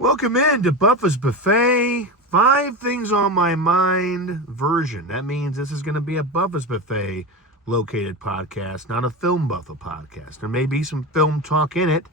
Welcome in to Buffa's Buffet. 5 things on my mind version. That means this is going to be a Buffa's Buffet located podcast, not a Film Buffa podcast. There may be some film talk in it,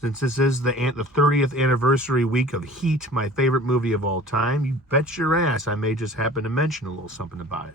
since this is the 30th anniversary week of Heat, my favorite movie of all time. You bet your ass I may just happen to mention a little something about it.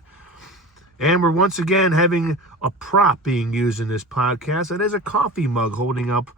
And we're once again having a prop being used in this podcast. That is a coffee mug holding up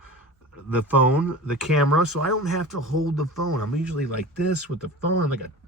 the phone, the camera, so I don't have to hold the phone. I'm usually like this with the phone.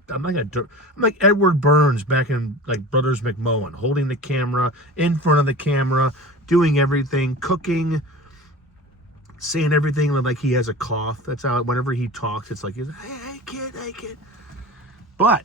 I'm like Edward Burns back in like Brothers McMullen, holding the camera in front of the camera, doing everything, cooking, saying everything like he has a cough. That's how whenever he talks, it's like, hey kid. But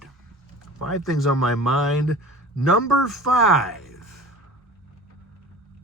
5 things on my mind. Number 5.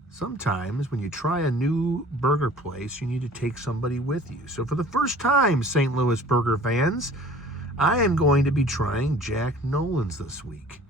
Sometimes when you try a new burger place, you need to take somebody with you. So for the first time, St. Louis burger fans, I am going to be trying Jack Nolan's this week.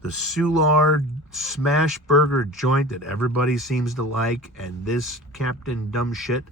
The Soulard smash burger joint that everybody seems to like, and this Captain Dumbshit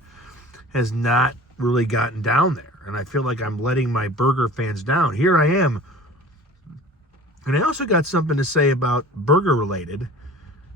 has not really gotten down there. And I feel like I'm letting my burger fans down. Here I am. And I also got something to say about burger related,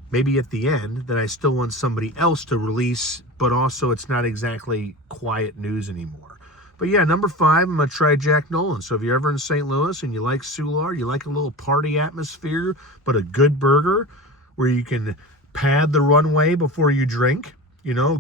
maybe at the end, that I still want somebody else to release, but also it's not exactly quiet news anymore. But yeah, number 5, I'm going to try Jack Nolan. So if you're ever in St. Louis and you like Soulard, you like a little party atmosphere, but a good burger where you can pad the runway before you drink,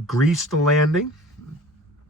grease the landing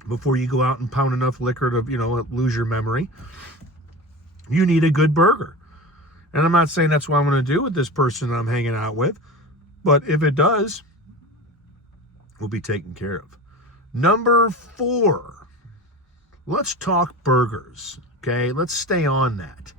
before you go out and pound enough liquor to, lose your memory. You need a good burger. And I'm not saying that's what I'm going to do with this person I'm hanging out with. But if it does, we'll be taken care of. Number 4, let's talk burgers, okay? Let's stay on that.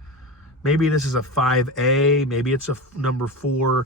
Maybe this is a 5A, maybe it's a number 4.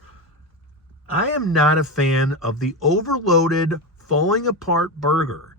I am not a fan of the overloaded, falling apart burger.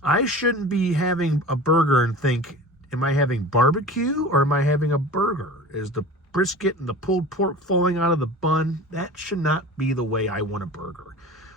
I shouldn't be having a burger and think, am I having barbecue or am I having a burger? Is the brisket and the pulled pork falling out of the bun? That should not be the way I want a burger.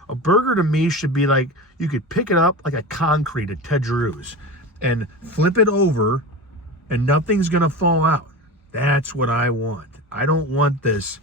A burger to me should be like, you could pick it up like a concrete at Ted Drew's and flip it over and nothing's going to fall out. That's what I want. I don't want this.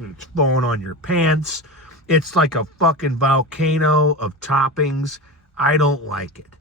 It's falling on your pants. It's like a fucking volcano of toppings. I don't like it.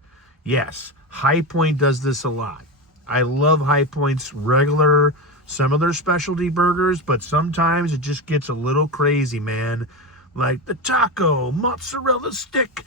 Yes, High Point does this a lot. I love High Point's regular, some of their specialty burgers, but sometimes it just gets a little crazy, man. Like the taco, mozzarella stick,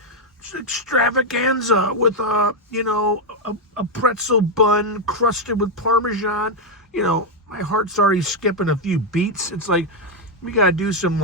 extravaganza with a pretzel bun crusted with Parmesan. My heart's already skipping a few beats. It's like, we got to do some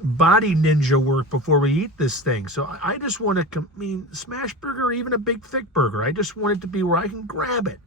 body ninja work before we eat this thing. So I just want to, smash burger or even a big thick burger, I just want it to be where I can grab it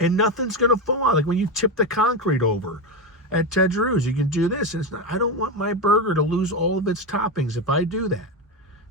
and nothing's going to fall out. Like when you tip the concrete over at Ted Drew's, you can do this. And I don't want my burger to lose all of its toppings if I do that.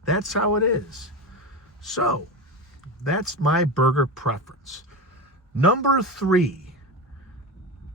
That's how it is. So that's my burger preference. Number 3,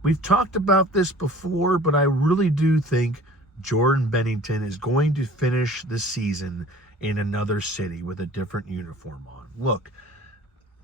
we've talked about this before, but I really do think Jordan Binnington is going to finish the season in another city with a different uniform on. Look,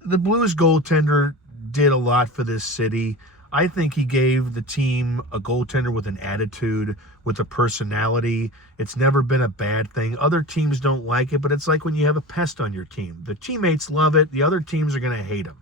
the Blues goaltender did a lot for this city. I think he gave the team a goaltender with an attitude, with a personality. It's never been a bad thing. Other teams don't like it, but it's like when you have a pest on your team. The teammates love it. The other teams are going to hate him.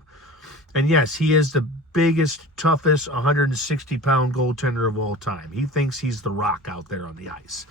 And yes, he is the biggest, toughest 160-pound goaltender of all time. He thinks he's the Rock out there on the ice.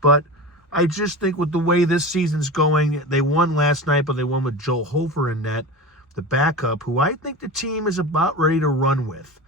But I just think with the way this season's going, they won last night, but they won with Joel Hofer in net, the backup, who I think the team is about ready to run with.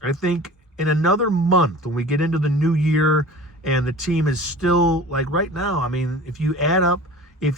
I think in another month, when we get into the new year and the team is still, like right now, if you add up, in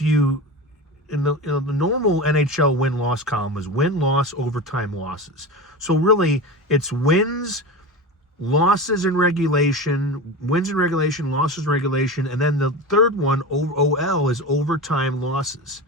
the normal NHL win-loss column is win-loss, overtime losses. So really, it's wins, losses in regulation, wins in regulation, losses in regulation, and then the third one, OL, is overtime losses.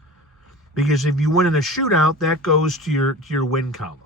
Because if you win in a shootout, that goes to your win column.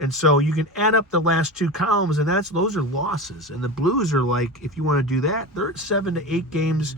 And so you can add up the last 2 columns, and those are losses. And the Blues are like, if you want to do that, they're 7 to 8 games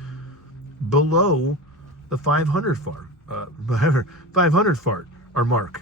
below the 500 fart, 500 fart or mark.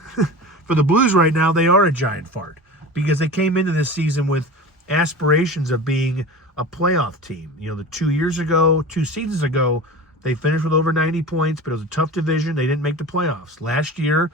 For the Blues right now, they are a giant fart because they came into this season with aspirations of being a playoff team. You know, the 2 seasons ago, they finished with over 90 points, but it was a tough division. They didn't make the playoffs. Last year,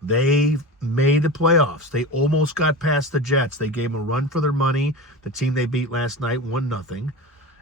they made the playoffs. They almost got past the Jets. They gave them a run for their money. The team they beat last night, 1-0.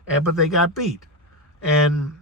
But they got beat. And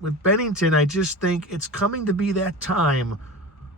with Binnington, I just think it's coming to be that time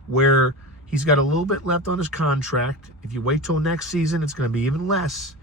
where he's got a little bit left on his contract. If you wait till next season, it's going to be even less.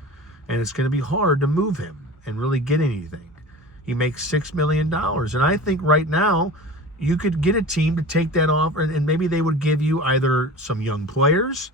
And it's going to be hard to move him and really get anything. He makes $6 million. And I think right now, you could get a team to take that off, and maybe they would give you either some young players.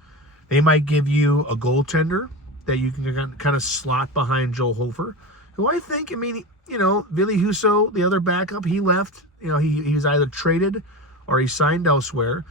They might give you a goaltender that you can kind of slot behind Joe Hofer, who I think, Ville Husso, the other backup, he left. You know, he was either traded or he signed elsewhere.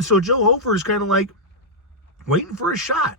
So Joe Hofer is kind of like waiting for a shot.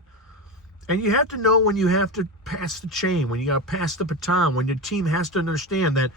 And you have to know when you have to pass the chain, when you got to pass the baton, when your team has to understand that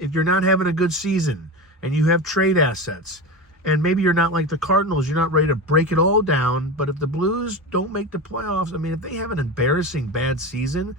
if you're not having a good season and you have trade assets, and maybe you're not like the Cardinals, you're not ready to break it all down, but if the Blues don't make the playoffs, I mean, if they have an embarrassing bad season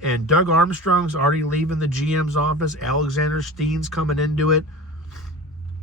and Doug Armstrong's already leaving the GM's office, Alexander Steen's coming into it,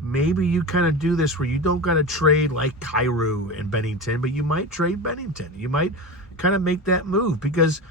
maybe you kind of do this where you don't got to trade like Kyrou and Binnington, but you might trade Binnington. You might kind of make that move because,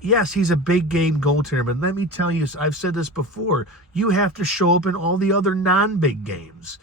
yes, he's a big game goaltender, but let me tell you, I've said this before, you have to show up in all the other non-big games.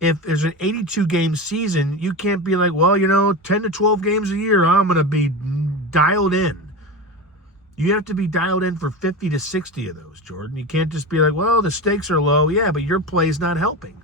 If there's an 82-game season, you can't be like, 10 to 12 games a year, I'm going to be dialed in. You have to be dialed in for 50 to 60 of those, Jordan. You can't just be like, the stakes are low. Yeah, but your play's not helping.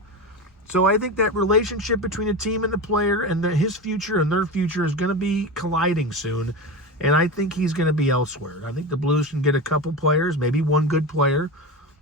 So I think that relationship between the team and the player and his future and their future is going to be colliding soon. And I think he's going to be elsewhere. I think the Blues can get a couple players, maybe one good player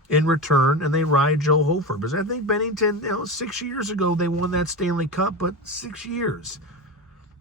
in return, and they ride Joe Hofer. Because I think Binnington, 6 years ago, they won that Stanley Cup, but 6 years.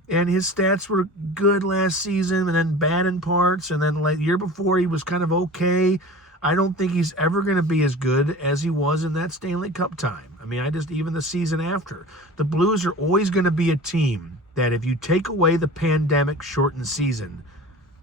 And his stats were good last season and then bad in parts. And then the year before, he was kind of okay. I don't think he's ever going to be as good as he was in that Stanley Cup time. I mean, even the season after. The Blues are always going to be a team that if you take away the pandemic-shortened season,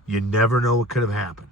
you never know what could have happened.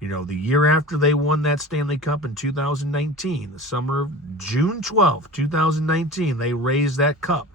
You know, the year after they won that Stanley Cup in 2019, the summer of June 12th, 2019, they raised that cup.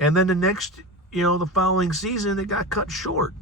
And then the following season, it got cut short.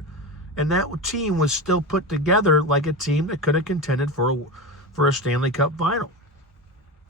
And that team was still put together like a team that could have contended for a Stanley Cup final.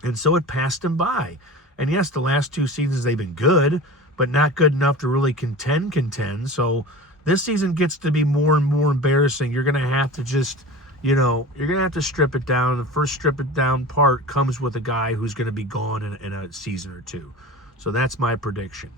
And so it passed them by. And yes, the last 2 seasons they've been good, but not good enough to really contend. So this season gets to be more and more embarrassing. You're going to have to just, you're going to have to strip it down. The first strip it down part comes with a guy who's going to be gone in a season or two. So that's my prediction.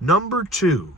Number 2.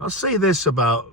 I'll say this about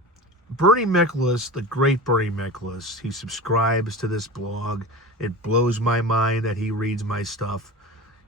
Bernie Miklasz, the great Bernie Miklasz. He subscribes to this blog. It blows my mind that he reads my stuff.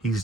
He's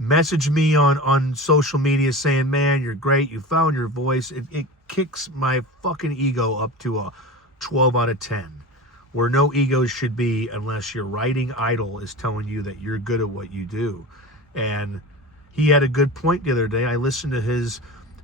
messaged me on social media saying, man, you're great. You found your voice. It kicks my fucking ego up to a 12 out of 10, where no egos should be unless your writing idol is telling you that you're good at what you do. And he had a good point the other day. I listened to his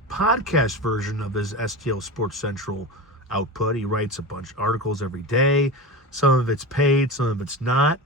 podcast version of his STL Sports Central output. He writes a bunch of articles every day. Some of it's paid, some of it's not.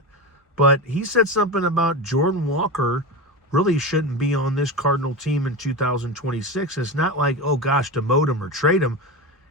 But he said something about Jordan Walker really shouldn't be on this Cardinal team in 2026. It's not like, oh gosh, demote him or trade him.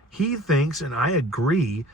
He thinks, and I agree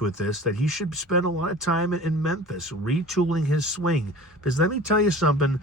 with this, that he should spend a lot of time in Memphis retooling his swing. Because let me tell you something,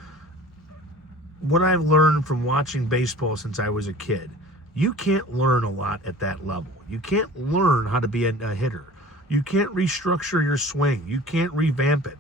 what I've learned from watching baseball since I was a kid, you can't learn a lot at that level. You can't learn how to be a hitter. You can't restructure your swing. You can't revamp it.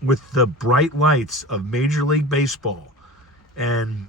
With the bright lights of Major League Baseball and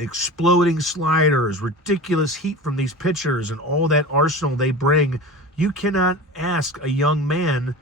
exploding sliders, ridiculous heat from these pitchers, and all that arsenal they bring, you cannot ask a young man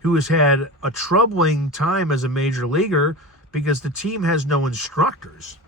who has had a troubling time as a major leaguer because the team has no instructors.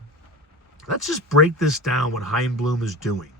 Let's just break this down, what Heimblum is doing.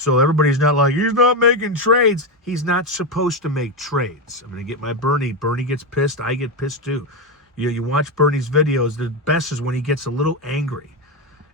So everybody's not like, he's not making trades. He's not supposed to make trades. I'm going to get my Bernie. Bernie gets pissed. I get pissed too. You watch Bernie's videos. The best is when he gets a little angry.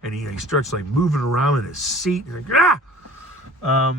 And he starts like moving around in his seat. He's like, ah!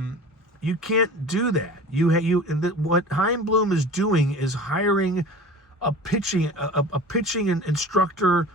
You can't do that. What Chaim Bloom is doing is hiring a pitching instructor,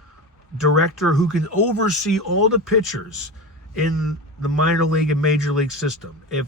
director who can oversee all the pitchers in the minor league and major league system. If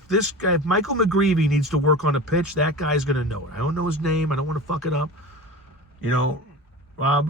Michael McGreevy needs to work on a pitch, that guy's going to know it. I don't know his name. I don't want to fuck it up. Rob,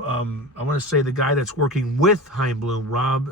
I want to say the guy that's working with Chaim Bloom, Rob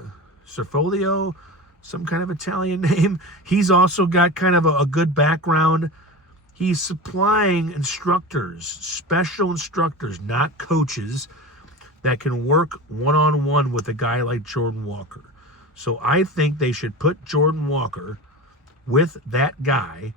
Cerfolio, some kind of Italian name. He's also got kind of a good background. He's supplying instructors, special instructors, not coaches, that can work one-on-one with a guy like Jordan Walker. So I think they should put Jordan Walker with that guy,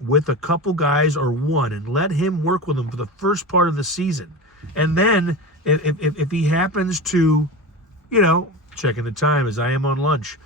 with a couple guys or one, and let him work with them for the first part of the season. And then if he happens to, checking the time as I am on lunch.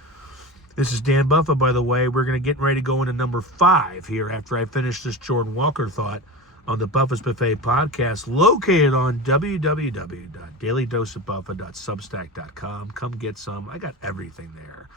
This is Dan Buffa, by the way. We're going to get ready to go into number 5 here after I finish this Jordan Walker thought on the Buffa's Buffet podcast, located on www.dailydoseofbuffa.substack.com. Come get some. I got everything there.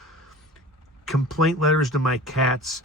Complaint letters to my cats,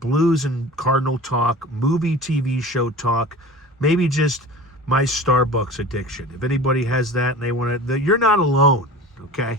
Blues and Cardinal talk, movie, TV show talk, maybe just my Starbucks addiction. If anybody has that and they want to, you're not alone, okay?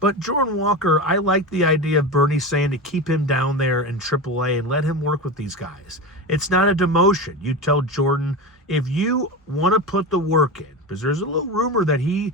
But Jordan Walker, I like the idea of Bernie saying to keep him down there in AAA and let him work with these guys. It's not a demotion. You tell Jordan, if you want to put the work in, because there's a little rumor that he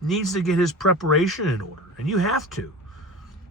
needs to get his preparation in order, and you have to.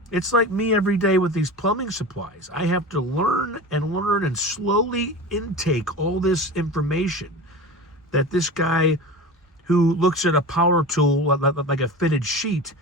It's like me every day with these plumbing supplies. I have to learn and slowly intake all this information that this guy who looks at a power tool like a fitted sheet,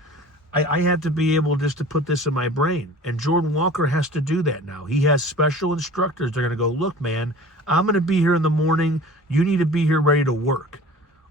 I have to be able just to put this in my brain. And Jordan Walker has to do that now. He has special instructors. They're going to go, look, man, I'm going to be here in the morning. You need to be here ready to work,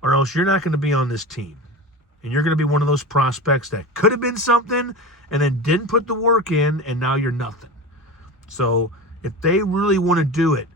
or else you're not going to be on this team. And you're going to be one of those prospects that could have been something and then didn't put the work in, and now you're nothing. So if they really want to do it,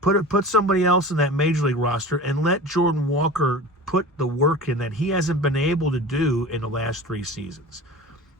put somebody else in that major league roster and let Jordan Walker put the work in that he hasn't been able to do in the last 3 seasons.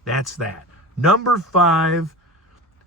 That's that. Number 5,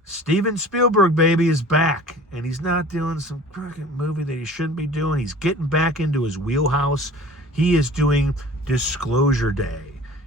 Steven Spielberg, baby, is back. And he's not doing some fucking movie that he shouldn't be doing. He's getting back into his wheelhouse. He is doing Disclosure Day.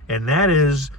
And that is,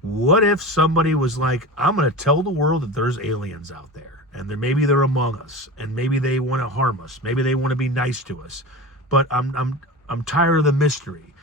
what if somebody was like, I'm going to tell the world that there's aliens out there. And maybe they're among us. And maybe they want to harm us. Maybe they want to be nice to us. But I'm tired of the mystery.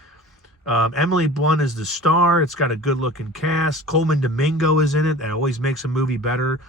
Emily Blunt is the star. It's got a good-looking cast. Coleman Domingo is in it. That always makes a movie better.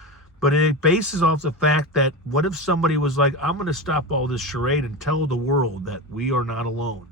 But it bases off the fact that what if somebody was like, I'm going to stop all this charade and tell the world that we are not alone.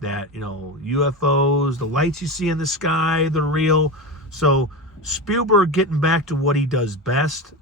That, UFOs, the lights you see in the sky, they're real. So Spielberg getting back to what he does best,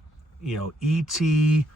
E.T.,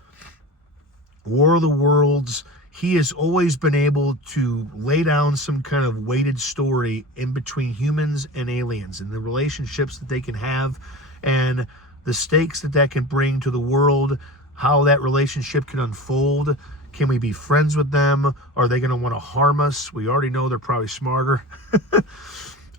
War of the Worlds. He has always been able to lay down some kind of weighted story in between humans and aliens and the relationships that they can have and the stakes that can bring to the world, how that relationship can unfold. Can we be friends with them? Are they going to want to harm us? We already know they're probably smarter.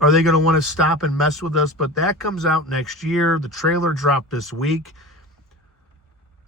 Are they going to want to stop and mess with us? But that comes out next year. The trailer dropped this week.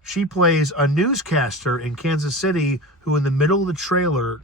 She plays a newscaster in Kansas City who in the middle of the trailer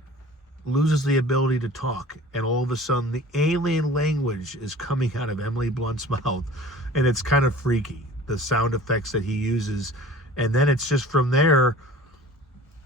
loses the ability to talk. And all of a sudden, the alien language is coming out of Emily Blunt's mouth. And it's kind of freaky, the sound effects that he uses. And then it's just from there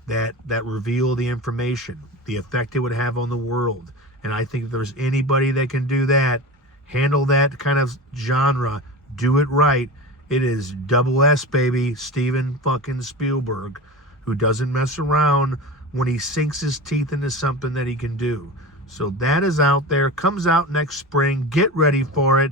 that reveal the information, the effect it would have on the world. And I think if there's anybody that can do that, handle that kind of genre, do it right, it is double S, baby, Steven fucking Spielberg, who doesn't mess around when he sinks his teeth into something that he can do. So that is out there, comes out next spring. Get ready for it.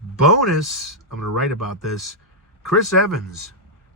Bonus, I'm going to write about this, Chris Evans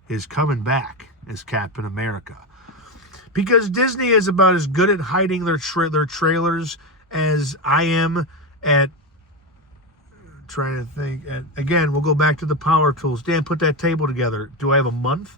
is coming back as Captain America. Because Disney is about as good at hiding their trailers as I am at Trying to think. Again, we'll go back to the power tools. Dan, put that table together. Do I have a month?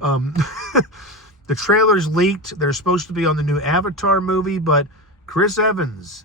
The trailer's leaked. They're supposed to be on the new Avatar movie, but Chris Evans,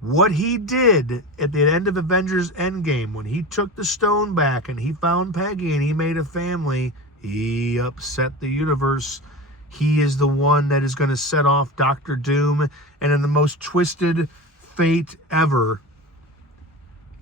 what he did at the end of Avengers Endgame, when he took the stone back and he found Peggy and he made a family, he upset the universe. He is the one that is going to set off Doctor Doom. And in the most twisted fate ever,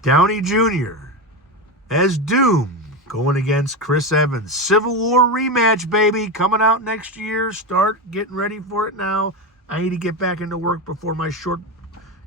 Downey Jr. as Doom going against Chris Evans. Civil War rematch, baby, coming out next year. Start getting ready for it now. I need to get back into work before my short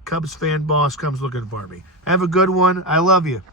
Cubs fan boss comes looking for me. Have a good one. I love you.